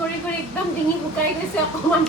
কৰি একদম ডিঙি শুকাই গৈছে অকমান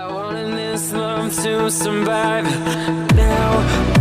I wanted this love to survive now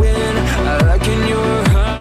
when I look in your heart.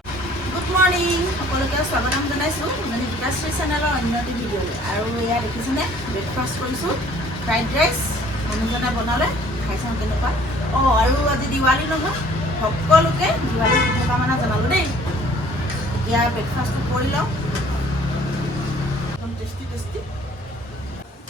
Good morning. সকলোকে স্বাগতম জনাইছো মানে বিকাশশ্ৰী চেনেলৰ অন্য এটা ভিডিঅ'লৈ আৰু এয়া দেখিছেনে ব্ৰেকফাষ্ট কৰিছোঁ ফ্ৰাইড ৰাইচ মানুহজনে বনালে খাইছোঁ কেনেকুৱা আৰু আজি দিৱালী নহয় সকলোকে দিৱালী শুভকামনা জনালোঁ দেই এতিয়া ব্ৰেকফাষ্টটো কৰি লওঁ একদম টেষ্টি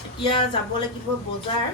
এতিয়া যাব লাগিব বজাৰ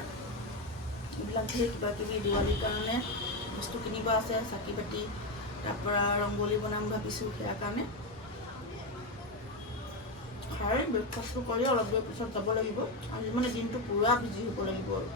এইবিলাক ধেৰ কিবা কিবি দিৱালীৰ কাৰণে বস্তু কিনিব আছে চাকি বাতি তাৰপৰা ৰংগলী বনাম ভাবিছোঁ সেয়া কাৰণে খাই ব্ৰেকফাষ্টটো কৰি অলপ দেৰি পিছত যাব লাগিব আজি মানে দিনটো পুৰা বিজি হ'ব লাগিব আৰু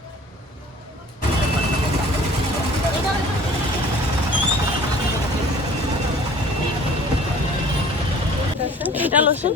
এটা লৈছোঁ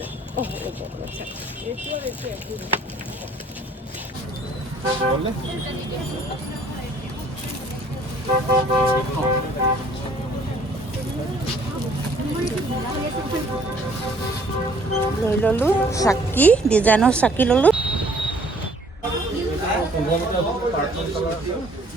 লৈ ললোঁ চাকি ডিজাইনৰ চাকি ললোঁ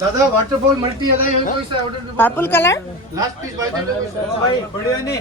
दादा वाटरफॉल मल्टी अदाई होई कोई सा order purple colour last piece बाय दे भाई बढ़िया नहीं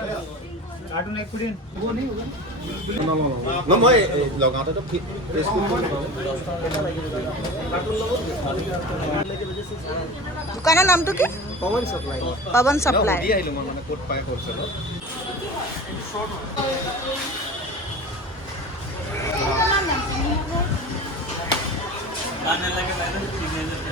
कार्टून एक पुडिन वो नहीं होगा न মই লগাওতে তো ফেসবুক দোকানৰ নামটো কি पवन सप्लाई পৱন সাপ্লাই দি আহিলো মানে কোড পাই কৰিছে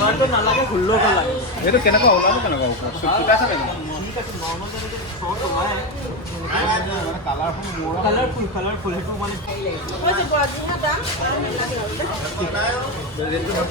মাৰটো নালাগে খুল্লো লাগে এইটো কেনেকুৱা ওলাব কেনেকুৱা ওপৰত সুটা আছে কেনেকুৱা ঠিক আছে নৰ্মাল যেনেকৈ শ্বৰ্ট ওলাই কালাৰফুল সেইটো মানে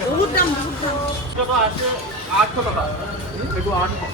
বহুত দাম আছে 800 টকা এইটো 800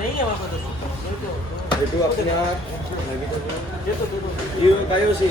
नहीं है हमारे पास এইটো আপোনাৰ ইউ বায়োসি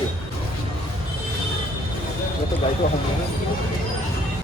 তো বাইকো সম্পূৰ্ণ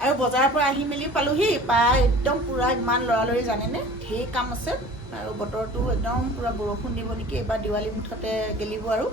আৰু বজাৰৰ পৰা আহি মেলি পালোহি পাই একদম পুৰা ইমান লৰালৰি জানেনে ঢেৰ কাম আছে আৰু বতৰটো একদম পুৰা বৰষুণ দিব নেকি এবাৰ দিৱালী মুঠতে গেলিব আৰু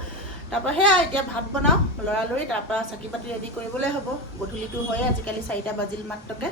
তাৰপৰা সেয়া এতিয়া ভাত বনাওঁ লৰালৰি তাৰপৰা চাকি পাতি ৰেডি কৰিবলৈ হ'ব গধূলিটো হয় আজিকালি 4টা বাজিল মাত্ৰকে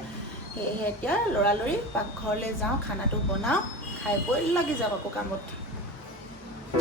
সেয়েহে এতিয়া লৰালৰি পাকঘৰলৈ যাওঁ খানাটো বনাওঁ খাই বৈ লাগি যাওঁ আকৌ কামত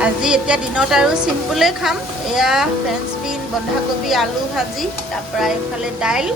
আজি এতিয়া দিনত আৰু চিম্পুলে খাম এয়া ফ্ৰেঞ্চ বিন বন্ধাকবি আলু ভাজি তাৰপৰা এইফালে দাইল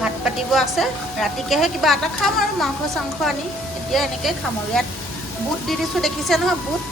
ভাত পাতিব আছে ৰাতিকেহে কিবা এটা খাম আৰু মাংস চাংস আনি এতিয়া এনেকৈ খাম আৰু ইয়াত বুট দি দিছোঁ দেখিছে নহয় বুট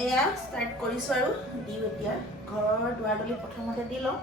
এয়া ষ্টাৰ্ট কৰিছোঁ আৰু দিওঁ এতিয়া ঘৰৰ দুৱাৰদলি প্ৰথমতে দি লওঁ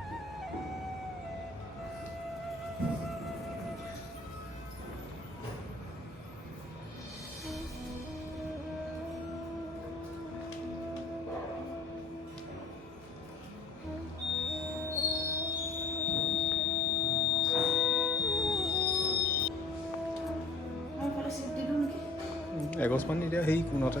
এগছমান নিদিয়া সেই কোণতে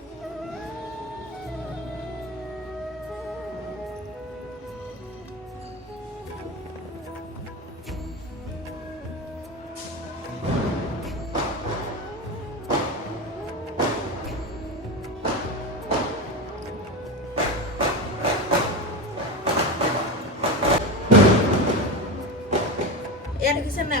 এয়া দেখিছে নাই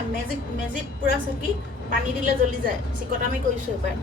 মেজিক পুৰা চাকি পানী দিলে জ্বলি যায় চিকটামি কৰিছোঁ এবাৰ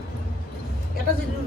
এটা জিলো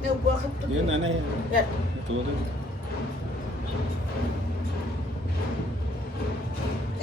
নে ওপৰ খাপটো নাই নাই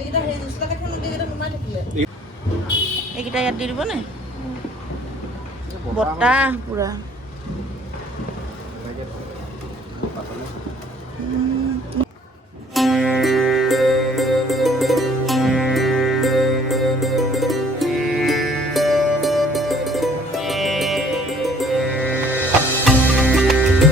এইকেইটা হেৰি নিচিনা কাঠিখন এইকেইটা সোমাই থাকিলে এইকেইটা ইয়াত দি দিব নে বতাহ পুৰা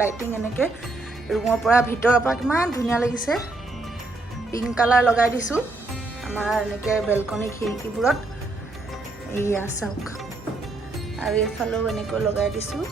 লাইটিং এনেকৈ ৰুমৰ পৰা ভিতৰৰ পৰা কিমান ধুনীয়া লাগিছে পিংক কালাৰ লগাই দিছোঁ আমাৰ এনেকৈ বেলকনি খিৰিকীবোৰত এইয়া চাওক আৰু এইফালেও এনেকৈ লগাই দিছোঁ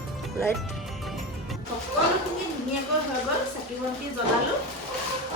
লাইট সকলোখিনি ধুনীয়াকৈ হৈ গ'ল চাকি বন্তি জ্বলালোঁ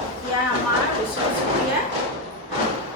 এতিয়া আমাৰ ওচৰ চুবুৰীয়া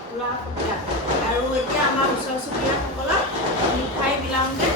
পুৰা সূতা আৰু এতিয়া আমাৰ ওচৰ চুবুৰীয়াসকলক মিঠাই বিলাওঁতে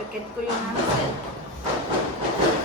পেকেট কৰি অনা হৈছে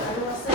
আৰু আছে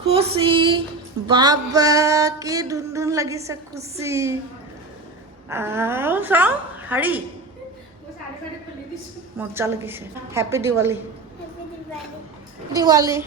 খুচি বাবা কি ধুন লাগিছে খুচি চাওঁ শাৰী মজা লাগিছে হেপী দিৱালী দিৱালী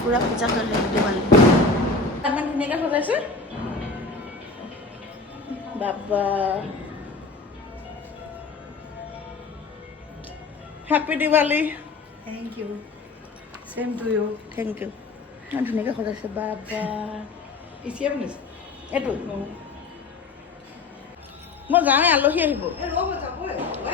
পুৰা পূজা কৰিলে দিৱালী ইমান ধুনীয়াকৈ সজাইছে বাবা happy Diwali Thank you. Same to you. Thank you ইমান ধুনীয়াকৈ সজাইছে বাবা এতিয়া বনাইছে এইটো মই যাওঁৱে আলহী আহিব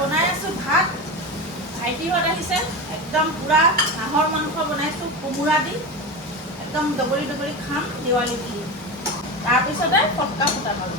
বনাই আছোঁ ভাত ভাইটিহঁত আহিছে একদম পূৰা হাঁহৰ মাংস বনাইছোঁ কোমোৰা দি একদম দগৰি দগৰি খাম দিৱালী বুলি তাৰপিছতে ফটকা ফুটাম আৰু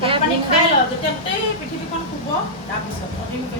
ভাত পানী খাই লওঁ যেতিয়া গোটেই পৃথিৱীখন শুব তাৰপিছত অধিমকে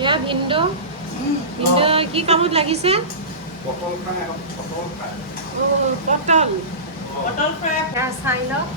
এয়া ভিন্দো ভিন্দো কি কামত লাগিছে পটল খাই পটল খাই পটল পটল ফ্ৰাই চাই লওক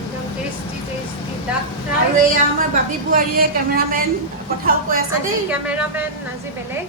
একদম টেষ্টি টেষ্টি ডাক আৰু এয়া আমাৰ বাপী বোৱাৰীয়ে কেমেৰামেন কথাও কৈ আছে দেই কেমেৰামেন আজি বেলেগ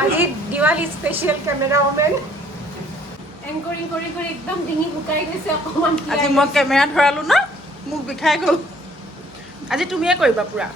আজি দিৱালী স্পেচিয়েল কেমেৰামেন এংকৰিং কৰি কৰি একদম ডিঙি শুকাই গৈছে অকণমান আজি মই কেমেৰা ধৰালো ন মোক বিষাই গ'ল আজি তুমিয়ে কৰিবা পুৰা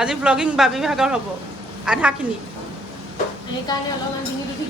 আজি ব্লগিং বাবী ভাগৰ হ'ব আধাখিনি সেইকাৰণে অলপমান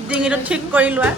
ডিঙিটো ঠিক কৰি লোৱা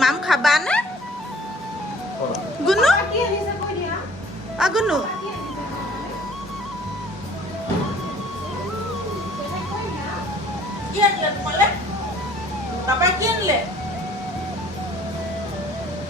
মাম খাবানে গুনু কি আনিছে কৈ দিয়া গুনু কি আনিলে তোমালে পাপাই কি আনিলে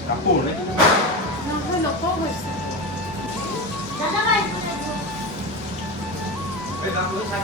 কাপোৰ নে নহয় নকওঁ হৈছে এই কাপোৰ চাই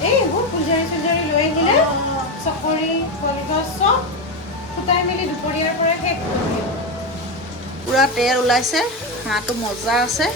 এই বহুত ফুলজাৰি চুলজাৰি লৈ আহিলে চকৰি কলগছ চব ফুটাই মেলি দুপৰীয়াৰ পৰা শেষ কৰি পুৰা তেল ওলাইছে হাঁহটো মজা আছে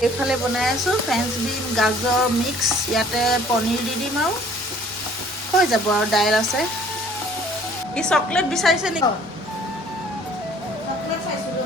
এইফালে বনাই আছোঁ ফ্ৰেঞ্চ বিন গাজৰ মিক্স ইয়াতে পনীৰ দি দিম আৰু হৈ যাব আৰু দাইল আছে ই চকলেট বিচাৰিছে নেকি চকলেট চাইছিলোঁ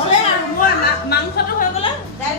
হ'লে আৰু মই মাংসটো হৈ গ'লে দাইল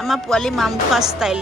আমাৰ পোৱালি মাম খোৱা ষ্টাইল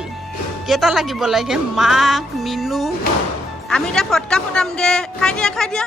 কেইটা লাগিব লাগে মাক মিনু আমি এতিয়া ফটকা ফুটামগৈ খাই দিয়া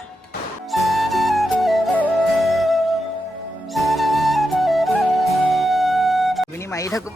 মাৰি থাকোঁ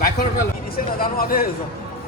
বাইকখন দিছে নাজানো আৰু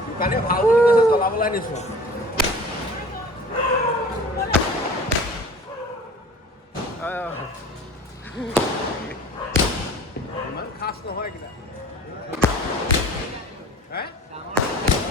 দোকানে ভাল বুলি কৈছে চলাবলৈ নিছোঁ ইমান খাচ নহয় কিবা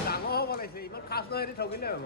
ডাঙৰ হ'ব লাগিছে ইমান খাচ নহয় এটি ঠগিলে হ'ব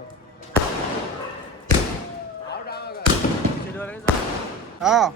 আৰু ডাঙৰ অঁ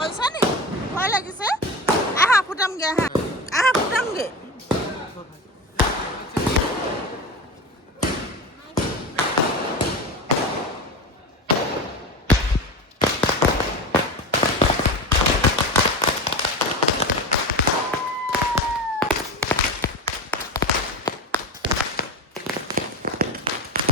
পইচা নি ভয় লাগিছে আহা ফুটামগে আহা ফুটামগে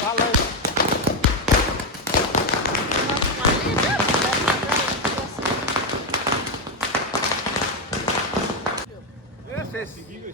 ভাল লাগে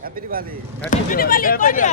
Happy Diwali. Happy Diwali কৈ দিয়া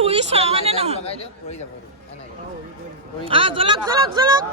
উইছ মানে নহয় লগাই দিয়ক পৰি যাব জ্বলক জ্বলক জ্বলক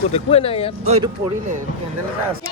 ক'ত একোৱে নাই ইয়াত এইটো পৰিলে কেণ্ডেল এটা আছে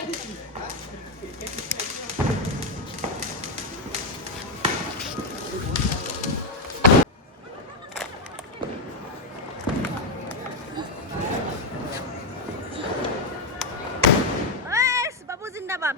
বাবু জিন্দাবাদ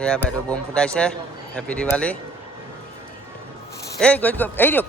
এয়া বাইদেউ বম ফুটাইছে হেপী দিৱালী এই গৈ এই দিয়ক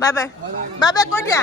বাই বাই বাই বাই কৈ দিয়া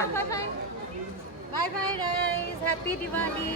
bye bye guys happy Diwali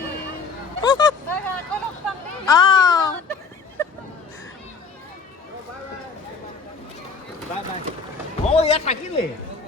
ইয়াত থাকিলে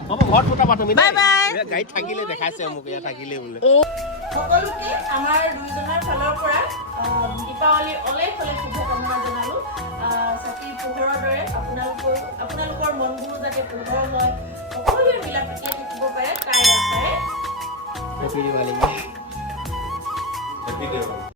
হ'ব ঘৰত ফুটাবা তুমি বাই বাই গাড়ীত থাকিলে দেখাইছে মোক ইয়াত থাকিলে বোলে সকলোকে আমাৰ দুইজনৰ ফালৰ পৰা দীপাৱলীৰ অলেখ অলেখ শুভকামনা জনালোঁ চাকিৰ পোহৰৰ দৰে আপোনালোকৰ মনবোৰো যাতে পোহৰ হয় সকলোৱে মিলা প্ৰীতিৰে থাকিব পাৰে তাই আশাৰে হেপী দিৱালী